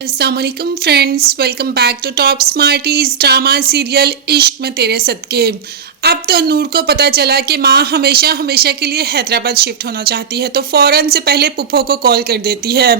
अस्सलाम वालेकुम friends, welcome back to Top Smarties drama serial Ishq Mein तेरे सदके। अब तो नूर को पता चला कि माँ हमेशा हमेशा के लिए हैदराबाद शिफ्ट होना चाहती है, तो फौरन से पहले पुप्पो को कॉल कर देती है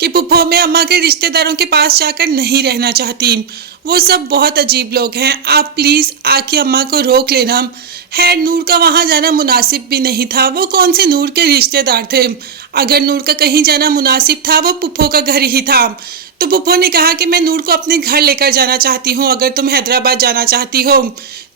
कि पुप्पो मैं अम्मा के रिश्तेदारों के पास जाकर नहीं रहना चाहती, वो सब बहुत अजीब लोग हैं, आप प्लीज़ आके अम्मा को रोक लेना। खैर नूर का वहाँ जाना मुनासिब भी नहीं था, वो कौन से नूर के रिश्तेदार थे। अगर नूर का कहीं जाना मुनासिब था वो पुप्पो का घर ही था। तो पुप्पो ने कहा कि मैं नूर को अपने घर लेकर जाना चाहती हूँ, अगर तुम हैदराबाद जाना चाहती हो।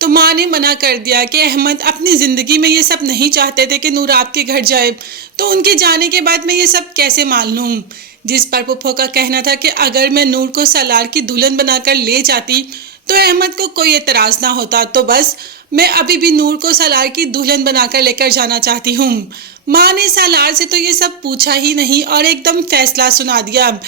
तो माँ ने मना कर दिया कि अहमद अपनी ज़िंदगी में ये सब नहीं चाहते थे कि नूर आपके घर जाए, तो उनके जाने के बाद मैं ये सब कैसे मान लूँ। जिस पर पुप्पो का कहना था कि अगर मैं नूर को सालार की दुल्हन बनाकर ले जाती तो अहमद को कोई एतराज़ ना होता, तो बस मैं अभी भी नूर को सालार की दुल्हन बनाकर लेकर जाना चाहती हूँ। माँ ने सालार से तो ये सब पूछा ही नहीं और एकदम फैसला सुना दिया।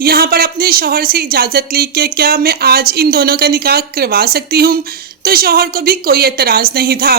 यहाँ पर अपने शौहर से इजाज़त ली कि क्या मैं आज इन दोनों का निकाह करवा सकती हूँ, तो शौहर को भी कोई एतराज़ नहीं था।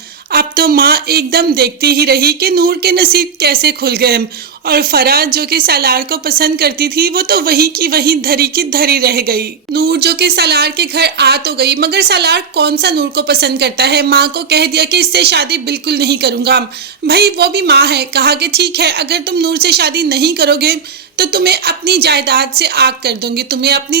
अब तो माँ एकदम देखती ही रही कि नूर के नसीब कैसे खुल गए और फराज जो कि सालार को पसंद करती थी वो तो वही की वही धरी की धरी रह गई। नूर जो कि सालार के घर आ तो गई, मगर सालार कौन सा नूर को पसंद करता है। माँ को कह दिया कि इससे शादी बिल्कुल नहीं करूँगा। भाई वो भी माँ है, कहा कि ठीक है अगर तुम नूर से शादी नहीं करोगे तो तुम्हें अपनी जायदाद से आग कर दूंगी, तुम्हें अपनी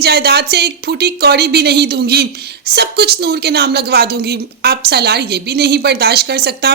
जायदाद से एक फूटी कौड़ी भी नहीं दूंगी, सब कुछ नूर के नाम लगवा दूंगी। अब सालार ये भी नहीं बर्दाश्त कर सकता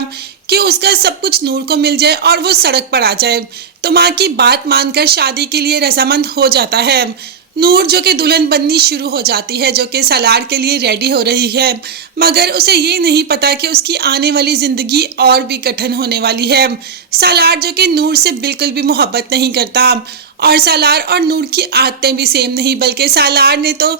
कि उसका सब कुछ नूर को मिल जाए और वो सड़क पर आ जाए, तो माँ की बात मानकर शादी के लिए रजामंद हो जाता है। नूर जो कि दुल्हन बननी शुरू हो जाती है, जो कि सालार के लिए रेडी हो रही है, मगर उसे ये नहीं पता कि उसकी आने वाली ज़िंदगी और भी कठिन होने वाली है। सालार जो कि नूर से बिल्कुल भी मोहब्बत नहीं करता और सालार और नूर की आदतें भी सेम नहीं, बल्कि सालार ने तो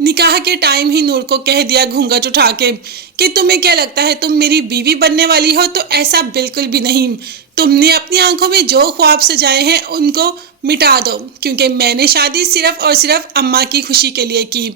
निकाह के टाइम ही नूर को कह दिया घूंघट उठा के कि तुम्हें क्या लगता है तुम मेरी बीवी बनने वाली हो, तो ऐसा बिल्कुल भी नहीं। तुमने अपनी आंखों में जो ख्वाब सजाए हैं उनको मिटा दो, क्योंकि मैंने शादी सिर्फ और सिर्फ अम्मा की खुशी के लिए की।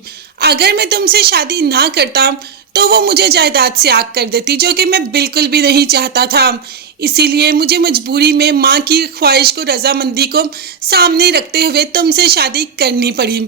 अगर मैं तुमसे शादी ना करता तो वो मुझे जायदाद से आग कर देती, जो कि मैं बिल्कुल भी नहीं चाहता था। इसीलिए मुझे मजबूरी में माँ की ख्वाहिश को, रजामंदी को सामने रखते हुए तुमसे शादी करनी पड़ी।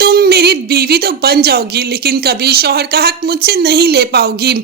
तुम मेरी बीवी तो बन जाओगी लेकिन कभी शौहर का हक मुझसे नहीं ले पाओगी,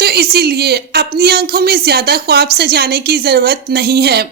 तो इसीलिए अपनी आंखों में ज़्यादा ख्वाब सजाने की ज़रूरत नहीं है।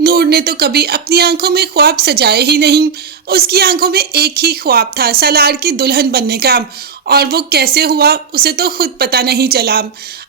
नूर ने तो कभी अपनी आंखों में ख्वाब सजाए ही नहीं, उसकी आंखों में एक ही ख्वाब था सालार की दुल्हन बनने का, और वो कैसे हुआ उसे तो खुद पता नहीं चला।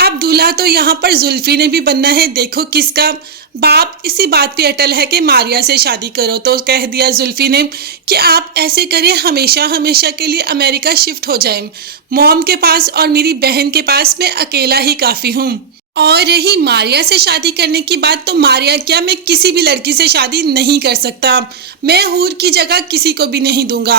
अब दूल्हा तो यहाँ पर जुल्फी ने भी बनना है, देखो किसका। बाप इसी बात पे अटल है कि मारिया से शादी करो, तो कह दिया जुल्फी ने कि आप ऐसे करें हमेशा हमेशा के लिए अमेरिका शिफ्ट हो जाएं, मॉम के पास और मेरी बहन के पास मैं अकेला ही काफ़ी हूँ। और रही मारिया से शादी करने की बात, तो मारिया क्या, मैं किसी भी लड़की से शादी नहीं कर सकता, मैं हूर की जगह किसी को भी नहीं दूंगा।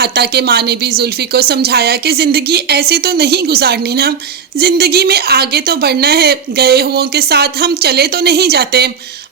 हत्ता के माँ ने भी जुल्फी को समझाया कि ज़िंदगी ऐसे तो नहीं गुजारनी ना, ज़िंदगी में आगे तो बढ़ना है, गए हुओं के साथ हम चले तो नहीं जाते।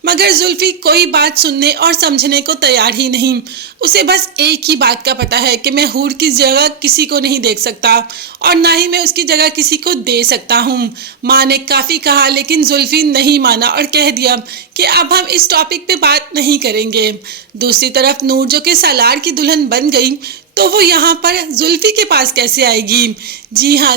मगर जुल्फी कोई बात सुनने और समझने को तैयार ही नहीं, उसे बस एक ही बात का पता है कि मैं हूर की जगह किसी को नहीं देख सकता और ना ही मैं उसकी जगह किसी को दे सकता हूँ। माँ ने काफ़ी कहा लेकिन जुल्फी नहीं माना और कह दिया कि अब हम इस टॉपिक पे बात नहीं करेंगे। दूसरी तरफ नूर जो कि सालार की दुल्हन बन गई, तो वो यहाँ पर जुल्फी के पास कैसे आएगी। जी हाँ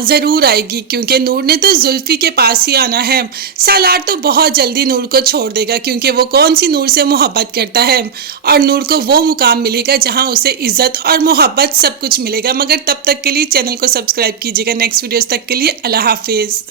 ज़रूर आएगी, क्योंकि नूर ने तो जुल्फी के पास ही आना है। सालार तो बहुत जल्दी नूर को छोड़ देगा, क्योंकि वो कौन सी नूर से मोहब्बत करता है, और नूर को वो मुकाम मिलेगा जहाँ उसे इज्जत और मोहब्बत सब कुछ मिलेगा। मगर तब तक के लिए चैनल को सब्सक्राइब कीजिएगा। नेक्स्ट वीडियोस तक के लिए अल्लाह हाफिज़।